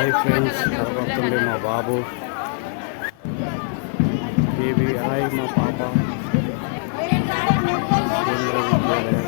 Hi friends, కనబడుతుంది మా బాబు. Baby hi మా పాప. కేంద్ర విద్యాలయ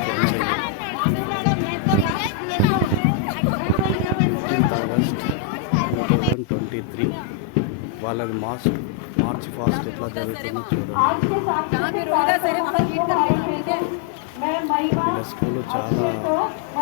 ఆగస్ట్ 2023. వాళ్ళది మార్చ్ ఫాస్ట్ ఎట్లా జరుగుతుందో చూడండి. వీళ్ళ స్కూల్ చాలా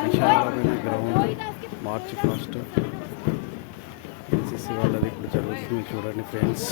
విశాలమైన గ్రౌండ్. మార్చ్ ఫాస్ట్ ఎన్సిసి వాళ్ళది ఇప్పుడు జరుగుతుంది చూడండి ఫ్రెండ్స్.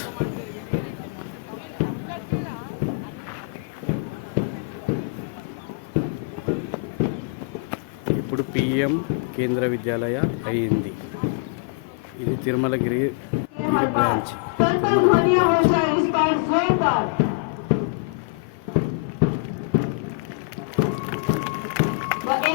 ఇప్పుడు పిఎం కేంద్ర విద్యాలయ అయింది. ఇది Tirumalagiri branch.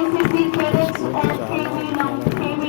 NCC cadets of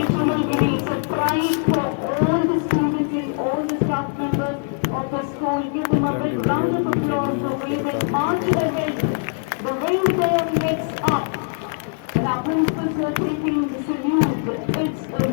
Timilagiri surprise for all the students and all the staff members of the school. Give them a big round of applause for we will march ahead. The rainbow mix up. And our principals are taking the salute. It's a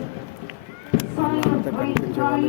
sign of great pride.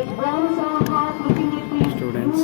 It warms our heart looking at these students.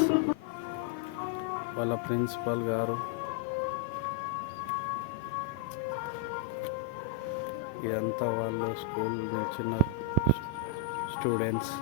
వాళ్ళ ప్రిన్సిపల్ గారు, ఇదంతా వాళ్ళు స్కూల్ చిన్న స్టూడెంట్స్.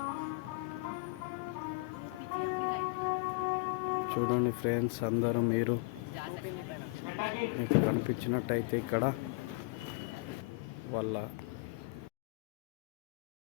చూడండి ఫ్రెండ్స్, అందరూ మీకు కనిపించినట్టయితే ఇక్కడ వాళ్ళ